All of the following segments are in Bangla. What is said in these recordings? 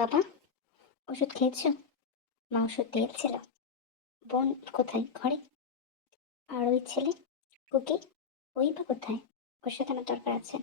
বাবা, ওষুধ খেয়েছো? মা ওষুধ দিয়েছিল। বোন কোথায়? ঘরে? আর ওই ছেলে কুকি, ওই বা কোথায়? ওর সাথে আমার দরকার আছে।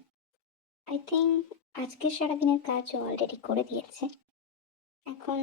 আই থিঙ্ক আজকে সারাদিনের কাজও অলরেডি করে দিয়েছে। এখন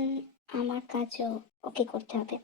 আমার কাজও ওকে করতে হবে,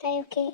তাই ওকে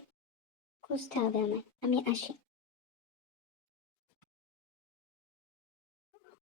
খুঁজতে হবে আমায়। আমি আসি।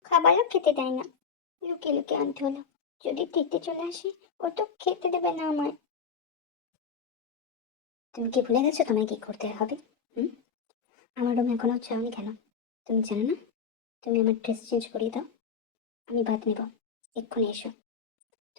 খাবারও খেতে দেয় না, লুকিয়ে লুকিয়ে আনতে হলো। যদি দেখতে চলে আসে, ও তো খেতে দেবে না আমায়। তুমি কি ভুলে গেছো তোমায় কি করতে হবে? হুম? আমার রুম এখনো যাওনি কেন? তুমি জানো না? তুমি আমার ড্রেস চেঞ্জ করিয়ে দাও। আমি বাদ নেব। এক্ষুনি এসো।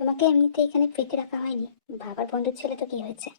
তোমাকে এমনিতে এখানে ফ্রিতে রাখা হয়নি। বাবার বন্ধুর ছেলে তো কি হয়েছে?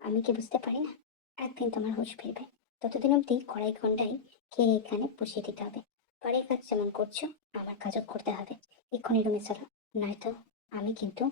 আমি কি বুঝতে পারি না? একদিন তোমার হুঁশ ফিরবে। ততদিন অব্দি কড়াই ঘন্টায় খেয়ে এখানে বসিয়ে দিতে হবে। বাড়ির কাজ যেমন করছো, আমার কাজও করতে হবে। এক্ষুনি রুমে চলো, নয়তো আমি কিন্তু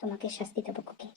তোমাকে শাস্তি দেবো কুকি।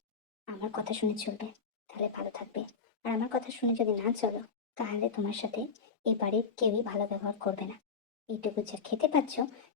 আমার কথা শুনে চলবে, তাহলে ভালো থাকবে। আর আমার কথা শুনে যদি না চলো, তাহলে তোমার সাথে এই বাড়ির কেউই ভালো ব্যবহার করবে না। এইটুকু যা খেতে পাচ্ছ,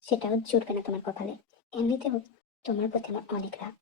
সেটাও জুটবে না তোমার কপালে। এমনিতেও তোমার প্রতি আমার অনেক রাগ,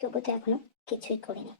তবু তো এখনো কিছুই করিনি।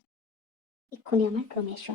এক্ষুনি আমার রুমে এসো।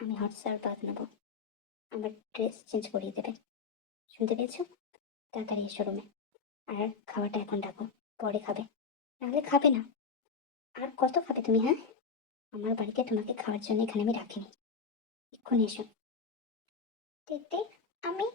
আমি হট সার্ভ বাদ নেবো। আমার ড্রেস চেঞ্জ করিয়ে দেবে। শুনতে পেয়েছো? তাড়াতাড়ি এসো রুমে। আর খাওয়াটা এখন রাখো, পরে খাবে। নাহলে খাবে না। আর কত খাবে তুমি, হ্যাঁ? আমার বাড়িতে তোমাকে খাওয়ার জন্য এখানে আমি রাখিনি। এক্ষুনি এসো। তেতে, আমি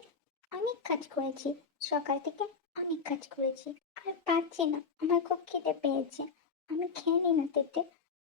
অনেক কাজ করেছি। সকাল থেকে অনেক কাজ করেছি। আর পারছি না, আমার খুব খিদে পেয়েছে। আমি খেয়ে নিই না তেতে।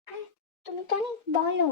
আর তুমি তো অনেক বলো,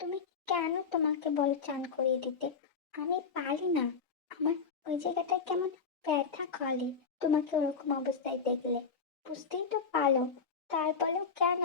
তুমি কেন তোমাকে বলো চান করিয়ে দিতে? আমি পারি না। আমার ওই জায়গাটায় কেমন ব্যথা করে তোমাকে ওরকম অবস্থায় দেখলে। বুঝতেই তো পারো, তারপরেও কেন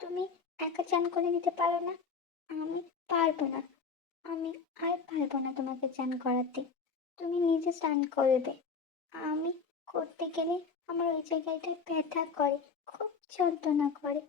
তুমি একা চান করে দিতে পারো না? আমি পারবো না। আমি আর পারবো না তোমাকে চান করাতে। তুমি নিজে স্নান করবে। আমি করতে গেলে আমার ওই জায়গাটায় ব্যথা করে, খুব যন্ত্রণা করে।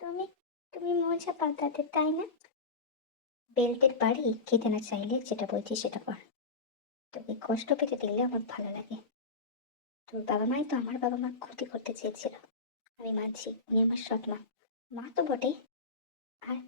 তুমি তুমি মজা পাও তাতে, তাই না? বেল্টের বাড়ি খেতে না চাইলে যেটা বলছি সেটা কর। তোকে কষ্ট পেতে দিলে আমার ভালো লাগে। তোর বাবা মাই তো আমার বাবা মা ক্ষতি করতে চেয়েছিল। আমি মানছি উনি আমার সৎ মা, মা তো বটেই। আর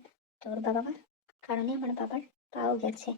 তোর বাবা মা কারণে আমার বাবার পাও গেছে,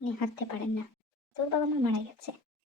উনি হাঁটতে পারেন না। তোর বাবা মা মারা গেছে,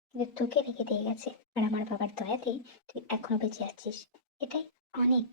কিন্তু তোকে রেখে দিয়ে গেছে। আর আমার বাবার দয়াতেই তুই এখনো বেঁচে আছিস। এটাই অনেক।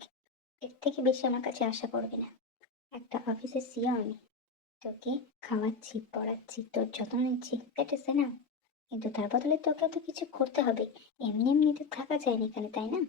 এর থেকে বেশি আমার কাছে আশা করবি না। একটা অফিসের সিও আমি। তোকে খাওয়াচ্ছি, পড়াচ্ছি, তোর যত্ন নিচ্ছি, দ্যাট ইজ এনাফ। কিন্তু তার বদলে তোকে তো কিছু করতে হবে। এমনি এমনি তো থাকা যায় না এখানে, তাই না?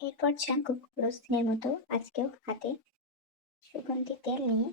এরপর চাঙ্কুক রোজ দিনের মতো আজকেও হাতে সুগন্ধি তেল নিয়ে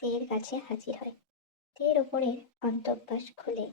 তেয়ের কাছে হাজির হয়। তেয়ের ওপরের অন্তর্বাস খুলে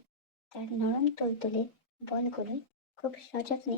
তার নরম তুলতুলে বলগুলোই খুব সযত্নে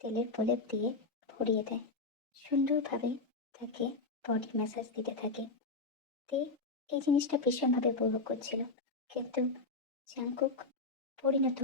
তেলের প্রলেপ দিয়ে ভরিয়ে দেয়। সুন্দরভাবে তাকে বডি ম্যাসাজ দিতে থাকে। তে এই জিনিসটা ভীষণভাবে উপভোগ করছিল। কিন্তু জাংকুক পরিণত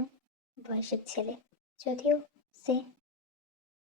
বয়সের ছেলে, যদিও সে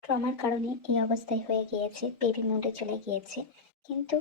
ট্রমার কারণে এই অবস্থায় হয়ে গিয়েছে, বেবি মোডে চলে গিয়েছে, কিন্তু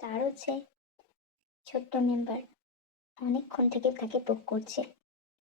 তারও যে ছোট্ট মেম্বার অনেকক্ষণ থেকে তাকে বুক করছে।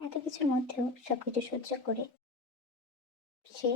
এত কিছুর মধ্যেও সবকিছু সহ্য করে সে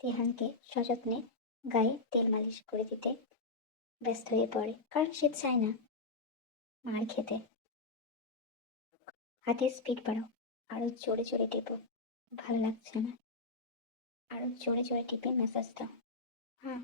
তেহানকে সযত্নে গায়ে তেল মালিশ করে দিতে ব্যস্ত হয়ে পড়ে, কারণ সে চায় না মার খেতে। হাতের স্পিড বাড়াও, আরো জোরে জোরে টেপো। ভালো লাগছে না, আরো জোরে জোরে টিপে ম্যাসাজ দাও। হ্যাঁ,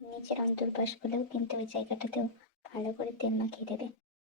নিচের অন্তর্বাস গুলোও কিন্তু ওই জায়গাটাতেও ভালো করে তেল মাখিয়ে দেবে।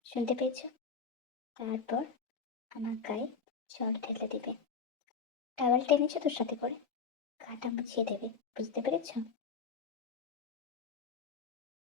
শুনতে পেয়েছো? তারপর আমার গায়ে জল ঢেলে দেবে। টাওয়াল টেনেছো তোর সাথে করে? গাটা মুছিয়ে দেবে। বুঝতে পেরেছো?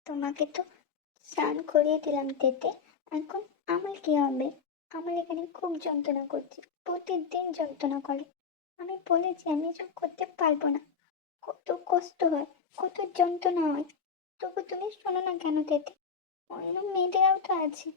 তোমাকে তো স্নান করিয়ে দিলাম তেতে, এখন আমার কি হবে? আমার এখানে খুব যন্ত্রণা করছে, প্রতিদিন যন্ত্রণা করে। আমি বলেছি আমি এসব করতে পারবো না। কত কষ্ট হয়, কত যন্ত্রণা হয়, তবু তুমি শোনো না কেন তেতে? অন্য মেয়েদেরও তো আছে,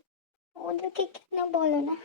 ওদেরকে কেন বলো না?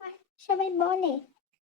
আর সবাই বলে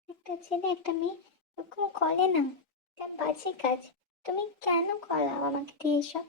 একটা ছেলে একটা মেয়ে এরকম করে না, এটা বাজে কাজ। তুমি কেন করাও আমাকে দিয়ে এসব?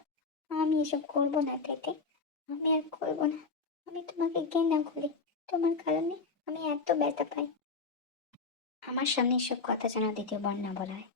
আমি এসব করবো না তেতে, আমি আর করবো না। আমি তোমাকে ঘৃণা করি, তোমার কারণে আমি এত ব্যথা পাই। আমার সামনে এসব কথা যেন দ্বিতীয়বার না বলা হয়।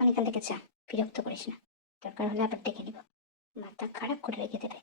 এখন এখান থেকে যা, বিরক্ত করিস না। দরকার হলে আবার ডেকে নিব, মাথা খারাপ করে রেখে দেবে।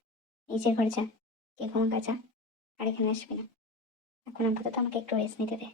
নিজের ঘরে যা, কে ঘুমাকা যা, আর এখানে আসবি না। এখন আপাতত আমাকে একটু রেস্ট নিতে দে।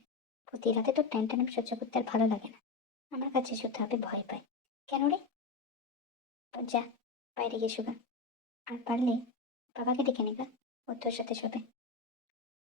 প্রতি রাতে তো টেনটেন সহ্য করতে আর ভালো লাগে না। আমার কাছে শুতে হবে ভয় পাই। কেন রে? তো যা, বাইরে গিয়ে শুগা। আর পারলে বাবাকে ডেকে নিগা, ও তোর সাথে শোবে।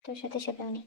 তোর সাথে শোবে উনি,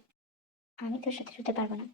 আমি তোর সাথে শুতে পারবো না।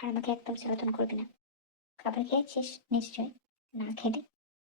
আর আমাকে একদম জ্বালাতন করবি না। খাবার খেয়েছিস নিশ্চয়? না খেলে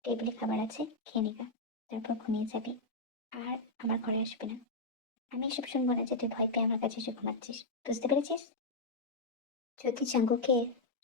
টেবিলে খাবার আছে, খেয়ে নিগা। তারপর ঘুমিয়ে যাবি। আর আমার ঘরে আসবি না। আমি এসব শুনবো না যে তুই ভয় পেয়ে আমার কাছে এসে ঘুমাচ্ছিস। বুঝতে পেরেছিস? যদি চাঙ্গুকে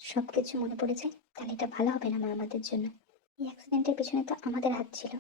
সবকিছু মনে পড়ে যায় তাহলে এটা ভালো হবে না মা আমাদের জন্য। এই অ্যাক্সিডেন্টের পেছনে তো আমাদের হাত ছিল,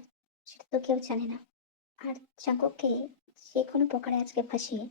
সেটা তো কেউ জানে না। আর চাঙ্গুকে যে কোনো প্রকারে আজকে ফাঁসিয়ে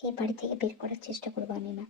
এই বাড়ি থেকে বের করার চেষ্টা করবো আমি মা।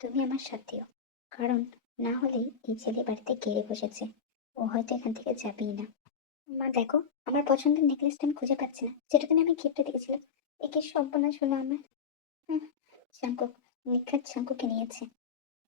তুমি আমার সাথ দিও, কারণ না হলেই এই ছেলে বাড়িতে গেড়ে বসেছে। ও হয়তো এখান থেকে যাবেই না। মা দেখো, আমার পছন্দের নেকলেসটা আমি খুঁজে পাচ্ছি না, যেটা তুমি আমি গিফটে দিয়েছিলাম। একে সর্বনাশ হলো আমার। হুম, চাঙ্কুক, নিখাত চাঙ্কুকে নিয়েছে।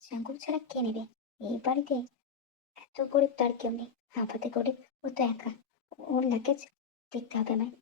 চাঙ্কুক ছাড়া কে নেবে এই বাড়িতে? এত গরিব তার কেউ নেই, আপাতে গরিব ও তো একা। ওর লাগেজ দেখতে হবে আমায়।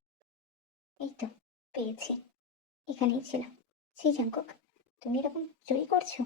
এই তো পেয়েছি, এখানেই ছিল। সেই জাঙ্কুক, তুমি এরকম চুরি করছো?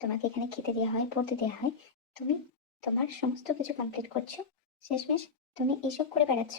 তোমাকে এখানে খেতে দেওয়া হয়, পড়তে দেওয়া হয়, তুমি তোমার সমস্ত কিছু কমপ্লিট করছো, শেষমেশ তুমি এসব করে বেড়াচ্ছ।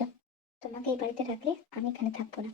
তোমাকে এই বাড়িতে রাখলে আমি এখানে থাকবো না।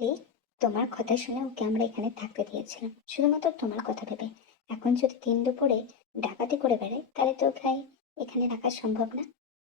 এই তোমার কথা শুনে ওকে আমরা এখানে থাকতে দিয়েছিলাম শুধুমাত্র তোমার কথা ভেবে। এখন যদি দিন দুপুরে ডাকাতি করে বেড়ায় তাহলে তো ওকে এখানে রাখা সম্ভব না।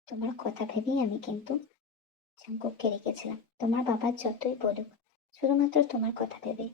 তোমার কথা ভেবেই আমি কিন্তু চাঙ্কুককে রেখেছিলাম। তোমার বাবা যতই বলুক, শুধুমাত্র তোমার কথা ভেবে।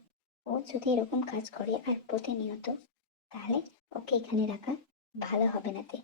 ও যদি এরকম কাজ করে আর প্রতিনিয়ত, তাহলে ওকে এখানে রাখা ভালো হবে না তে।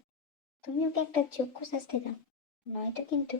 তুমি ওকে একটা যোগ্য শাস্তি দাও, নয়তো কিন্তু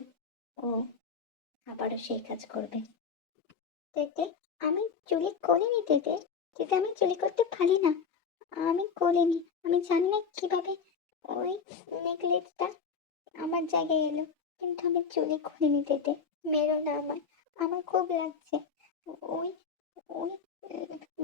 ও আবারও সেই কাজ করবে। তেতে, আমি চুরি করিনি তেতে। তেতে, আমি চুরি করতে পারি না। আমি করিনি। আমি জানি না কিভাবে ওই নেকলেসটা আমার জায়গায় এলো, কিন্তু আমি চুরি করিনি তেতে। মেরো না আমায়, আমার খুব লাগছে। ওই ওই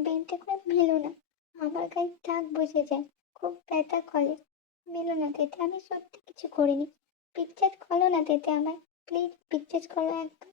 বেনটা করে মেলো না, আমার গায়ে দাগ বসে যায়, খুব ব্যথা করে। মেলো না তেতে, আমি সত্যি কিছু করিনি। পিকচার করো না তেতে আমায়, প্লিজ পিকচার করো একদম।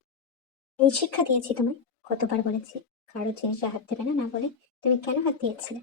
এই শিক্ষা দিয়েছি তোমায়, কতবার বলেছি কারো জিনিসে হাত দেবে না, না বলে তুমি কেন হাত দিয়েছিলে?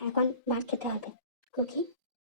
এখন মার খেতে হবে কুকি,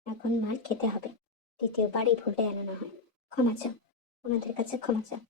এখন মার খেতে হবে। দ্বিতীয়বার এই ভুলটা যেন না হয়। ক্ষমা চাও, ওনাদের কাছে ক্ষমা চাও।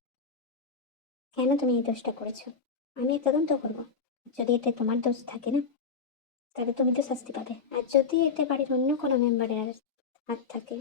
কেন তুমি এই দোষটা করেছো? আমি তদন্ত করব। যদি এতে তোমার দোষ থাকে না, তাহলে তুমি তো শাস্তি পাবে। আর যদি এতে বাড়ির অন্য কোনো মেম্বারের হাত থাকে,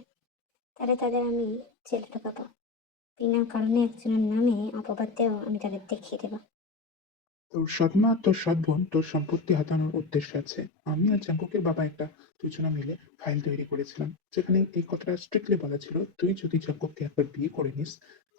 তাহলে তাদের আমি জেলে ঢোকাবো। বিনা কারণে একজনের নামে অপবাদ দেওয়া আমি তাদের দেখিয়ে দেবো। তোর সৎমা আর তোর সৎ বোন তোর সম্পত্তি হাতানোর উদ্দেশ্যে আছে। আমি আর জাঙ্কুকের বাবা একটা দুজনা মিলে ফাইল তৈরি করেছিলাম, যেখানে এই কথাটা স্ট্রিক্টলি বলা ছিল, তুই যদি জাঙ্কুককে একবার বিয়ে করে নিস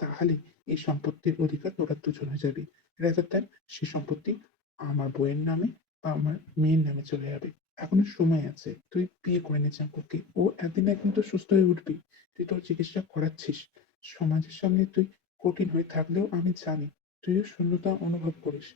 তাহলে এই সম্পত্তির অধিকার তোরা দুজন হয়ে যাবি। রেদার দ্যান সেই সম্পত্তি আমার বইয়ের নামে বা আমার মেয়ের নামে চলে যাবে। এখনো সময় আছে, তুই বিয়ে করে নে জাঙ্কুককে। ও একদিন না একদিন তো সুস্থ হয়ে উঠবি। তুই তোর চিকিৎসা করাচ্ছিস, সমাজের সামনে তুই কঠিন হয়ে থাকলেও আমি জানি তুইও শূন্যতা অনুভব করিস।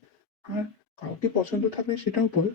আর কাউকে পছন্দ থাকলে সেটাও বল,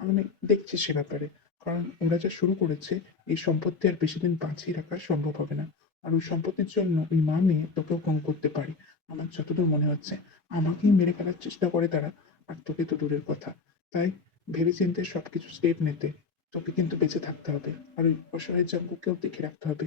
আমি দেখছি সে ব্যাপারে। কারণ ওরা যা শুরু করেছে, এই সম্পত্তি আর বেশি দিন বাঁচিয়ে রাখা সম্ভব হবে না। আর ওই সম্পত্তির জন্য ওই মা মেয়ে তোকেও কম করতে পারে। আমার যতদূর মনে হচ্ছে আমাকেই মেরে ফেলার চেষ্টা করে তারা, আর তোকে তো দূরের কথা। তাই ভেবেচিন্তে সবকিছু স্টেপ নিতে তোকে কিন্তু বেঁচে থাকতে হবে, আর ওই অসহায় জাঙ্কুকেও দেখে রাখতে হবে।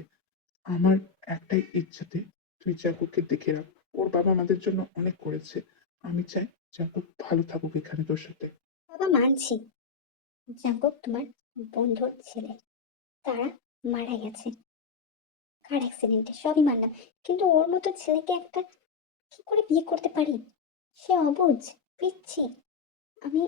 আমার একটাই ইচ্ছাতে তুই জাঙ্কুককে দেখে রাখ। ওর বাবা আমাদের জন্য অনেক করেছে, আমি চাই জাঙ্কুক ভালো থাকুক এখানে তোর সাথে। বাবা মানছি, জাঙ্কুক তোমার বন্ধুর ছেলে, তারা মারা গেছে কার অ্যাক্সিডেন্টে, সবই মানলাম। কিন্তু ওর মতো ছেলেকে একটা কি করে বিয়ে করতে পারি? সে অবুঝ, পিচ্ছি। আমি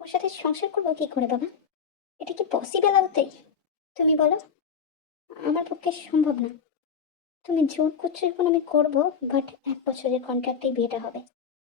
ওর সাথে সংসার করবো কি করে বাবা? এটা কি পসিবল হতে? তুমি বলো। আমার পক্ষে সম্ভব না। তুমি জোর করছো এখন আমি করবো, বাট 1 বছরের কন্ট্রাক্টেই বিয়েটা হবে।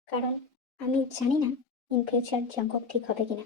কারণ আমি জানি না ইন ফিউচার জাঙ্কুক ঠিক হবে কিনা।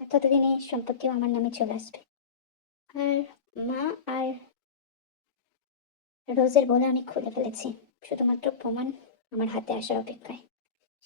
আর ততদিনে সম্পত্তিও আমার নামে চলে আসবে। আর মা আর রোজের বলে আমি খুলে ফেলেছি, শুধুমাত্র প্রমাণ আমার হাতে আসার অপেক্ষায়।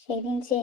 সেদিন যে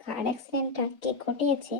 কার অ্যাক্সিডেন্টটা কে ঘটিয়েছে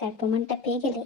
তার প্রমাণটা পেয়ে গেলে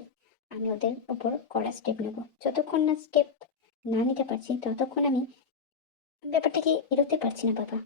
আমি ওদের উপর কড়া স্টেপ নেব। যতক্ষণ না স্টেপ না নিতে পারছি ততক্ষণ আমি ব্যাপারটাকে এড়োতে পারছি না বাবা।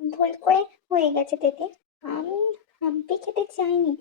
ভুল করে হয়ে গেছে তেতে। আমি হাম্পি খেতে চাইনি।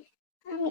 আমি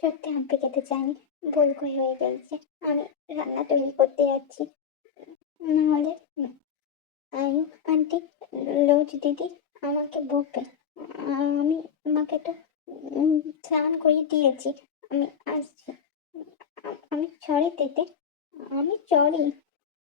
সত্যি হাম্পি খেতে চাইনি। ভুল করে হয়ে গেছে। আমি রান্না তৈরি করতে যাচ্ছি। নাহলে আয়ু আন্টি, রোজ দিদি আমাকে বকবে। আমি আমাকে তো স্নান করিয়ে দিয়েছি। আমি আসছি। আমি সরি তেতে। আমি সরি।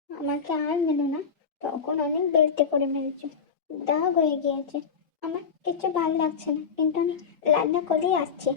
আমাকে আর মেনো না। তখন অনেক বেলতে করে মেরেছে। দাগ হয়ে গিয়েছে। আমার কিছু ভালো লাগছে না, কিন্তু আমি রান্না করেই আসছি।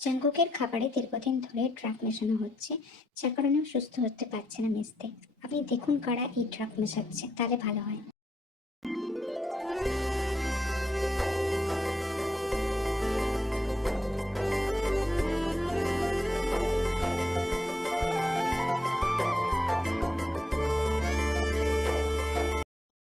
জাঙ্কুকের খাবারে দীর্ঘদিন ধরে ড্রাগ মেশানো হচ্ছে, যার কারণে ও সুস্থ হতে পারছে না মেঝতে। আপনি দেখুন কারা এই ড্রাগ মেশাচ্ছে, তাহলে ভালো হয়।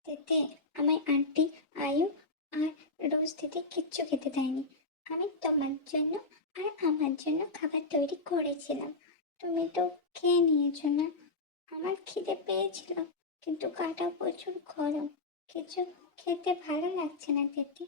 তেতে, আমায় আন্টি, আয়ু আর রোজ দিদি কিচ্ছু খেতে দেয়নি। আমি তোমার জন্য আর আমার জন্য খাবার তৈরি করেছিলাম। তুমি তো খেয়ে নিয়েছো না? আমার খিদে পেয়েছিল, কিন্তু গাটা প্রচুর গরম। কিছু খেতে ভালো লাগছে না দিদি।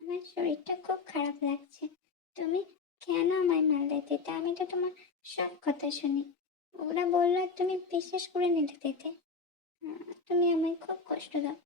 আমার শরীরটা খুব খারাপ লাগছে। তুমি কেন আমায় মারলে দিদি? আমি তো তোমার সব কথা শুনি। ওরা বললো তুমি বিশ্বাস করে নিলে দিদি। তুমি আমায় খুব কষ্ট দাও,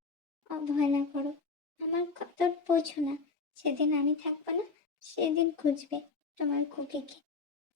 অবহেলা করো। আমার কথা বোঝো না। সেদিন আমি থাকবো না, সেদিন খুঁজবে তোমার খুকিকে।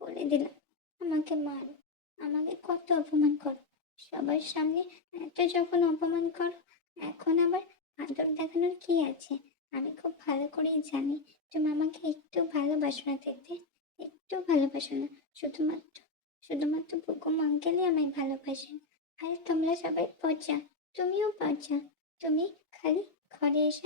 বলে দিলাম, আমাকে মারো, আমাকে কত অপমান করো। সবার সামনে এত যখন অপমান করো, এখন আবার আদর দেখানোর কি আছে? আমি খুব ভালো করেই জানি তুমি আমাকে একটু ভালোবাসো না দিতে। একটু ভালোবাসো না। শুধুমাত্র শুধুমাত্র বুকুম আঙ্কেলই আমায় ভালোবাসেন। আর তোমরা সবাই পচা। তুমিও পচা। তুমি খালি ঘরে এসে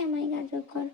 আমায় আদর করো।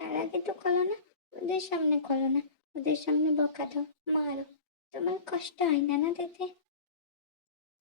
তার আগে তো করো না। ওদের সামনে করো না। ওদের সামনে বকা দাও, মারো। তোমার কষ্ট হয় না না দিতে?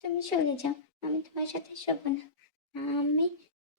তুমি চলে যাও। আমি তোমার সাথে শোবো না। আমি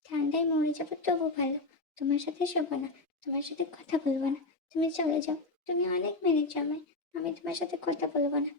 ঠান্ডায় মরে যাবো তবু ভালো। তোমার সাথে শোবো না। তোমার সাথে কথা বলবো না। তুমি চলে যাও। তুমি অনেক মেরেছো আমায়। আমি তোমার সাথে কথা বলবো না।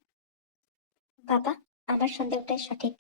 বাবা, আমার সন্দেহটাই সঠিক।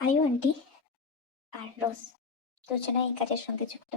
আয়ু আন্টি আর রোজ দুজনেই এই কাজের সঙ্গে যুক্ত।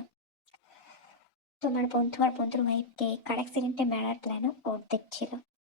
তোমার বন্ধু আর বন্ধুর ওয়াইফকে কার অ্যাক্সিডেন্টে মারার প্ল্যানও ওর দেখছিল।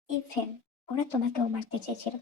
ইভেন ওরা তোমাকেও মারতে চেয়েছিল।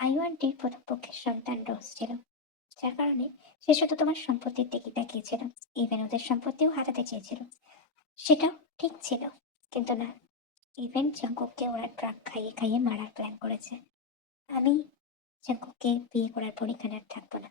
আয়ু আন্টির প্রথম পক্ষের সন্তান রোজ ছিল, যার কারণে সে শুধু তোমার সম্পত্তির দিকে তাকিয়েছিল। ইভেন ওদের সম্পত্তিও হাতাতে চেয়েছিল। সেটাও ঠিক ছিল, কিন্তু না। ইভেন জাঙ্কুককে ওরা ড্রাগ খাইয়ে খাইয়ে মারার প্ল্যান করেছে। আমি জাঙ্কুককে বিয়ে করার পর এখানে আর থাকবো না।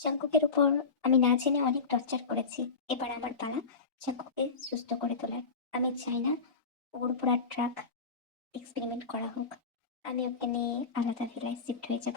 জাঙ্কুকের উপর আমি না জেনে অনেক টর্চার করেছি। এবার আমার পালা জাঙ্কুককে সুস্থ করে তোলার। আমি চাই না ওর উপর আর ড্রাগ এক্সপেরিমেন্ট করা হোক। আমি ওকে নিয়ে আলাদা ভিলায় শিফট হয়ে যাব।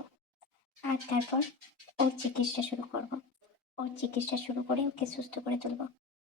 আর তারপর ওর চিকিৎসা শুরু করব। ওর চিকিৎসা শুরু করে ওকে সুস্থ করে তুলব।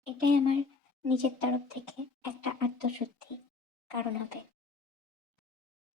এটাই আমার নিজের তরফ থেকে একটা আত্মশুদ্ধি কারণ হবে।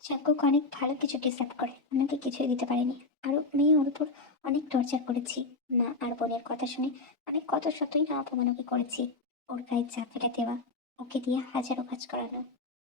জাঙ্কুক অনেক ভালো কিছু ডিসার্ভ করে, আমি ওকে কিছুই দিতে পারিনি। আরও মেয়ে ওর উপর অনেক টর্চার করেছি। মা আর বোনের কথা শুনে আমি কত শতই না অপমান ওকে করেছি। ওর গায়ে চাপিটা দেওয়া, ওকে দিয়ে হাজারো কাজ করানো,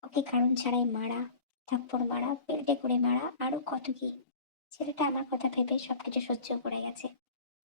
ওকে কারণ ছাড়াই মারা, থাপ্পড় মারা, বেল্টে করে মারা, আরো কত কি। ছেলেটা আমার কথা ভেবে সবকিছু সহ্য করে গেছে।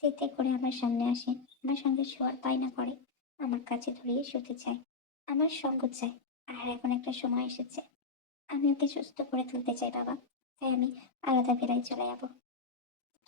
তেতে করে আমার সামনে আসে, আমার সঙ্গে শোয়ার বায়না করে, আমার কাছে ধরিয়ে শুতে চায়, আমার সঙ্গ চায়। আর এখন একটা সময় এসেছে, আমি ওকে সুস্থ করে তুলতে চাই বাবা। তাই আমি আলাদা বেলায় চলে যাবো।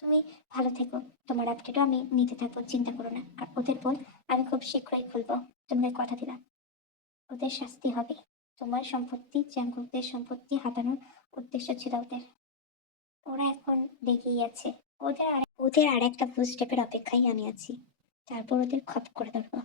তুমি ভালো থেকো। তোমার আপডেটও আমি নিতে থাকবো, চিন্তা করো না। আর ওদের বল আমি খুব শীঘ্রই খুলবো। তোমাকে কথা দিলাম। ওদের শাস্তি হবে। তোমার সম্পত্তি জাঙ্কুকদের সম্পত্তি হাতানোর উদ্দেশ্য ছিল ওদের। ওরা এখন রেগেই আছে। ওদের আর একটা ভুল স্টেপের অপেক্ষায় আমি আছি। তারপর ওদের খপ করে ধরবো।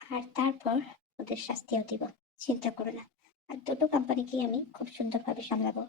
আর তারপর ওদের শাস্তিও দিব। চিন্তা করো না। আর দুটো কোম্পানিকেই আমি খুব সুন্দরভাবে সামলাবো।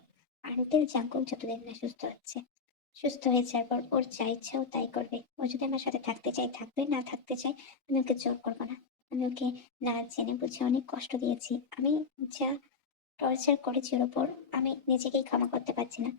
আঙ্কেল জাঙ্কুক যতদিন না সুস্থ হচ্ছে, সুস্থ হয়ে যাওয়ার পর ওর যা ইচ্ছা ও তাই করবে। ও যদি আমার সাথে থাকতে চায় থাকবে, না থাকতে চায় আমি ওকে জোর করবো না। আমি ওকে না জেনে বুঝে অনেক কষ্ট দিয়েছি। আমি যা টর্চার করেছি ওর ওপর, আমি নিজেকেই ক্ষমা করতে পারছি না।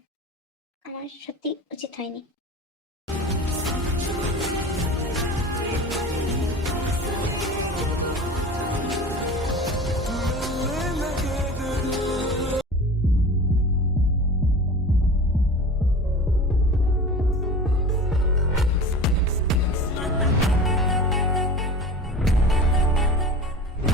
আমার সত্যি উচিত হয়নি।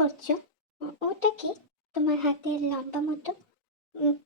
করছো? ওটা কি তোমার হাতে লম্বা মতো? উম,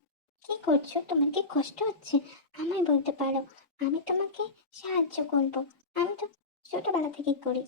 কি করছো? তোমার কি কষ্ট হচ্ছে? আমায় বলতে পারো, আমি তোমাকে সাহায্য করবো। আমি তো ছোটবেলা থেকেই করি।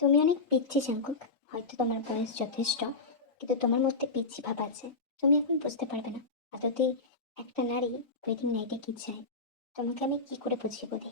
তুমি অনেক পিচ্ছি জাঙ্কুক। হয়তো তোমার বয়স যথেষ্ট, কিন্তু তোমার মধ্যে পিচ্ছি ভাব আছে। তুমি এখন বুঝতে পারবে না আদতেই একটা নারী ওয়েডিং নাইটে কি চায়। তোমাকে আমি কি করে বুঝিয়ে বলি?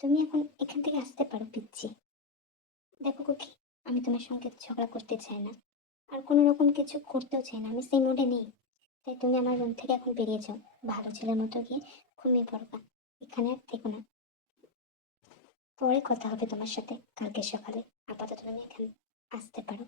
তুমি এখন এখান থেকে আসতে পারো পিচ্ছি। দেখো কুকি, আমি তোমার সঙ্গে ঝগড়া করতে চাই না, আর কোনো রকম কিছু করতেও চাই না। আমি সেই মুডে নেই। তাই তুমি আমার রুম থেকে এখন বেরিয়ে যাও। ভালো ছেলের মতো গিয়ে ঘুমিয়ে পড়বা। এখানে আর থেকো না। পরে কথা হবে তোমার সাথে কালকে সকালে। আপাতত তুমি এখানে আসতে পারো।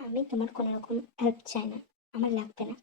আমি তোমার কোনো রকম হেল্প চাই না, আমার লাগবে না।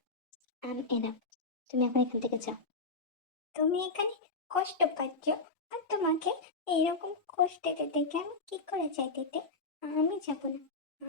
আমি এনাফ। তুমি এখন এখান থেকে যাও। তুমি এখানে কষ্ট পাচ্ছ, আর তোমাকে এইরকম কষ্টে দেখে আমি কি করে চাই দিতে? আমি যাবো না,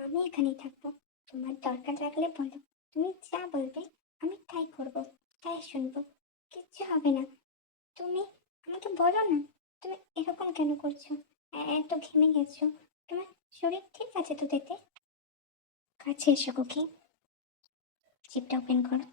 আমি এখানেই থাকবো। তোমার দরকার লাগলে বলো, তুমি যা বলবে আমি তাই করবো, তাই শুনবো। কিচ্ছু হবে না। তুমি আমাকে বলো না, তুমি এরকম কেন করছো? এত ঘেমে গেছো, তোমার শরীর ঠিক আছে তো দেখতে? কাছে এসো কুকি, জিপটা ওপেন করো,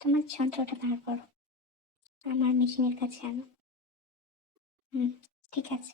তোমার যন্ত্রটা বার করো, আমার মেশিনের কাছে আনো। হুম, ঠিক আছে,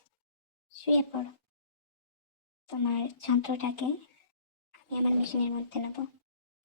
শুয়ে পড়ো। তোমার যন্ত্রটাকে আমি আমার মেশিনের মধ্যে নেবো।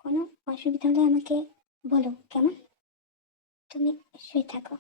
কোনো অসুবিধা হলে আমাকে বলো, কেমন? তুমি শুয়ে থাকো,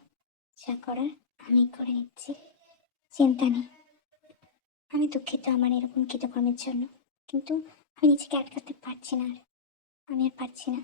যা করার আমি করে নিচ্ছি, চিন্তা নেই। আমি দুঃখিত আমার এরকম কৃতকর্মের জন্য, কিন্তু আমি নিজেকে আটকাতে পারছি না। আর আমি আর পারছি না।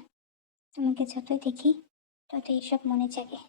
তোমাকে যতই দেখি ততই এইসব মনে জাগে।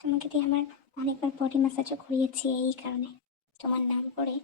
তোমাকে দিয়ে আমার অনেকবার বডি ম্যাসাজও করিয়েছি এই কারণে। তোমার নাম করে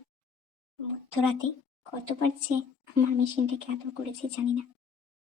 মধ্যরাতে কতবার যে আমার মেশিনটাকে আদর করেছি জানি না।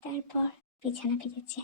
তারপর বিছানা ভিজেছে,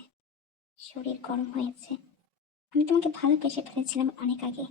শরীর গরম হয়েছে। আমি তোমাকে ভালোবেসে ফেলেছিলাম অনেক আগে,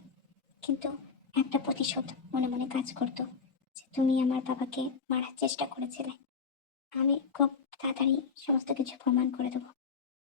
কিন্তু একটা প্রতিশোধ মনে মনে কাজ করতো যে তুমি আমার বাবাকে মারার চেষ্টা করেছিলে। আমি খুব তাড়াতাড়ি সমস্ত কিছু প্রমাণ করে দেবো।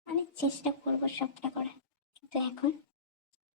আমি চেষ্টা করবো সবটা করার, কিন্তু এখন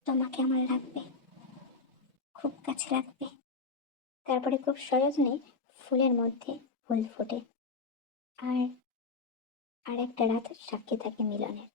তোমাকে আমার লাগবে, খুব কাছে লাগবে। তারপরে খুব সযত্নে ফুলের মধ্যে ফুল ফোটে, আর আর একটা রাত সাক্ষী থাকে মিলনের,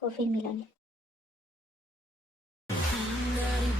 গভীর মিলনের।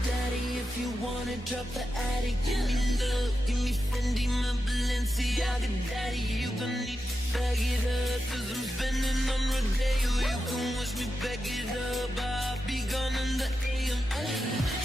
Daddy, if you wanna drop the attic, give me love, give me Fendi, my Balenciaga. Daddy, you gon' need to bag it up, cause I'm spending on Rodeo. You can watch me back it up, I'll be gone in the AM.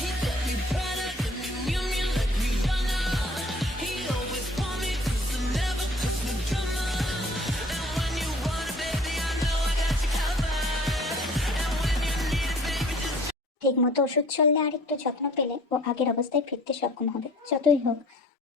He got me Prada, got me Miu Miu like Rihanna. He always want me cause I never cause no drama. And when you want it, baby, I know I got you covered. And when you need it, baby, just ঠিক মতো ওষুধ চললে আর একটু যত্ন পেলে ও আগের অবস্থায় ফিরতে সক্ষম হবে। যতই হোক,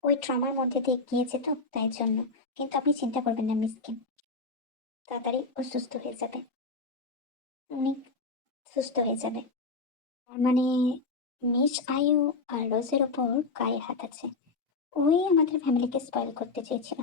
ওই ট্রমার মধ্যে দিয়ে গিয়েছে তো, তাই জন্য। কিন্তু আপনি চিন্তা করবেন না মিস কিম, তাড়াতাড়ি ও সুস্থ হয়ে যাবে। উনি সুস্থ হয়ে যাবে। তার মানে মিস আয়ু আর রোজের ওপর গায়ে হাত আছে। ওই আমাদের ফ্যামিলিকে স্পয়েল করতে চেয়েছিল।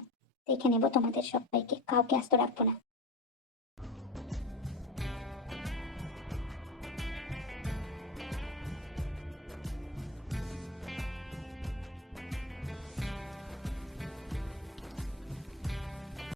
দেখে নেবো তোমাদের সবাইকে, কাউকে আস্ত রাখবো না।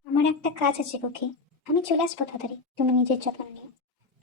আমার একটা কাজ আছে কুকি, আমি চলে আসবো তাড়াতাড়ি। তুমি নিজের যত্ন নিও,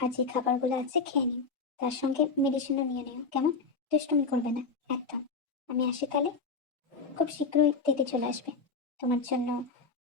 আর যে খাবারগুলো আছে খেয়ে নিও, তার সঙ্গে মেডিসিনও নিয়ে নিও, কেমন? দুষ্টুমি করবে না একদম। আমি আসি তাহলে, খুব শীঘ্রই দিদি চলে আসবে। তোমার জন্য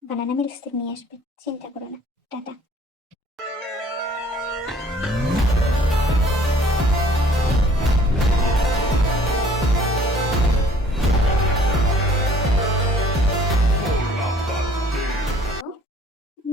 বানানা মিল্ক নিয়ে আসবে, চিন্তা করো না। টাটা।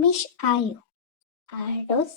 মিস আয়ু আর রোজ,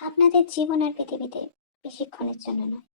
আপনাদের জীবন আর পৃথিবীতে বেশিক্ষণের জন্য নয়।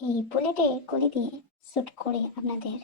এই বুলেটে গলি দিয়ে শুট করে আপনাদের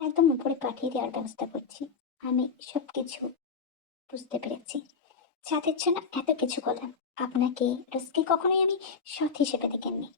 একদম উপরে পাঠিয়ে দেওয়ার ব্যবস্থা করছি। আমি সবকিছু বুঝতে পেরেছি, যাদের জন্য এত কিছু করলাম। আপনাকে রোজকে কখনোই আমি সৎ হিসেবে দেখেননি,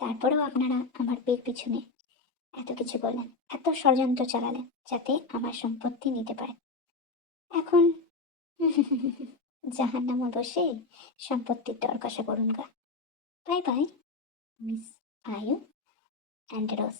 তারপরেও আপনারা আমার পেট পিছনে এত কিছু করলেন, এত ষড়যন্ত্র চালালেন যাতে আমার সম্পত্তি নিতে পারে। এখন জাহান নামে বসে সম্পত্তির দর কষা করুন গা। বাই বাই মিস আয়ু অ্যান্ড রোজ।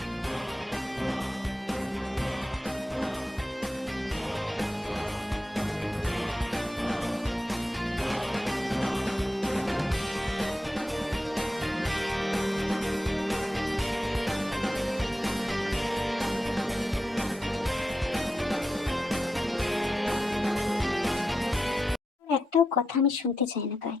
কথা আমি শুনতে চাই না গায়ে।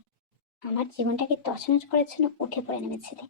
আমার জীবনটাকে তছনছ করার জন্য উঠে পড়ে নেমেছিলে।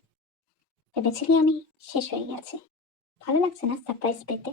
ভেবেছিলি আমি শেষ হয়ে গেছে। ভালো লাগছে না সারপ্রাইজ পেতে?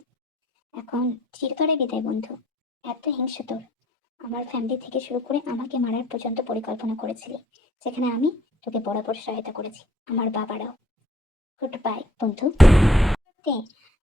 এখন চিরতরে বিদায় বন্ধু। এত হিংসে তোর। আমার ফ্যামিলি থেকে শুরু করে আমাকে মারার পর্যন্ত পরিকল্পনা করেছিলি, যেখানে আমি তোকে বরাবর সহায়তা করেছি, আমার বাবারাও। গুড বাই বন্ধু। তে,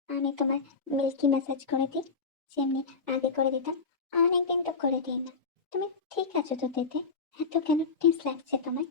আমি তোমার মিল্কি ম্যাসাজ করে দিই, যেমনি আগে করে দিতাম। অনেকদিন তো করে দিই না। তুমি ঠিক আছো তো তেতে? এত কেন টেন্স লাগছে তোমায়?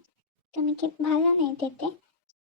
তুমি কি ভালো নেই তেতে?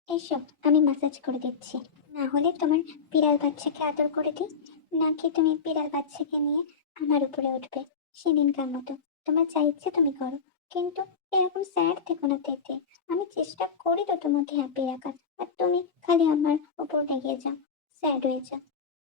এসো, আমি ম্যাসাজ করে দিচ্ছি। না হলে তোমার বিড়াল বাচ্চাকে আদর করে দিই, নাকি তুমি বিড়াল বাচ্চাকে নিয়ে আমার উপরে উঠবে সেদিনকার মতো? তোমার যা ইচ্ছে তুমি করো, কিন্তু এরকম স্যাড থেকো না তেতে। আমি চেষ্টা করি তো তোমাকে হ্যাপি রাখার, আর তুমি খালি আমার উপর লেগে যাও, স্যাড হয়ে যাও।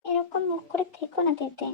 এরকম মুখ করে থেকো না তেতে।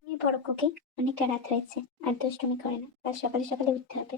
তুমি বড় কুকি, অনেকটা রাত হয়েছে, আর দুষ্টুমি করে না। কাল সকালে সকালে উঠতে হবে,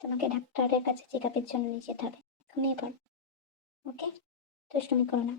তোমাকে ডাক্তারের কাছে চেক আপের জন্য নিয়ে যেতে হবে। ঘুমিয়ে পড়ো, ওকে? দুষ্টুমি করো না।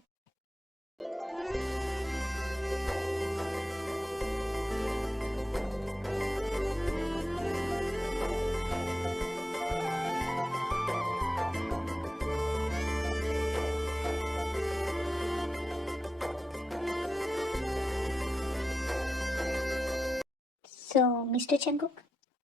সো মিস্টার চাঙ্কুক,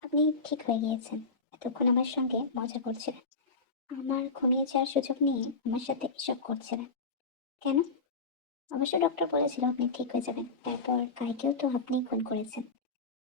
আপনি ঠিক হয়ে গিয়েছেন। এতক্ষণ আমার সঙ্গে মজা করছিলেন, আমার ঘুমিয়ে যাওয়ার সুযোগ নিয়ে আমার সাথে এসব করছিলেন কেন? অবশ্য ডক্টর বলেছিল আপনি ঠিক হয়ে যাবেন। তারপর কাইকেও তো আপনি খুন করেছেন।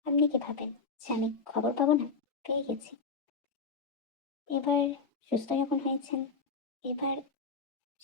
আপনি কি ভাবেন যে আমি খবর পাবো না? পেয়ে গেছি। এবার সুস্থ যখন হয়েছেন, এবার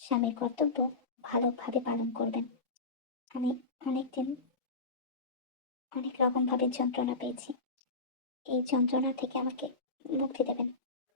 স্বামীর কর্তব্য ভালোভাবে পালন করবেন। আমি অনেকদিন অনেক রকম ভাবে যন্ত্রণা পেয়েছি। এই যন্ত্রণা থেকে আমাকে মুক্তি দেবেন।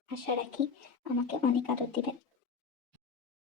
আশা রাখি আমাকে অনেক আদর দিবেন।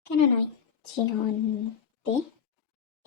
কেন নয়, জীবনতে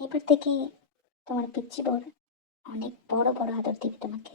এবার থেকে তোমার পিচ্চি বোর অনেক বড় বড় আদর দিবে তোমাকে।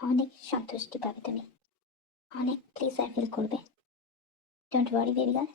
অনেক সন্তুষ্টি পাবে তুমি, অনেক প্লেজার ফিল করবে। Don't worry baby girl.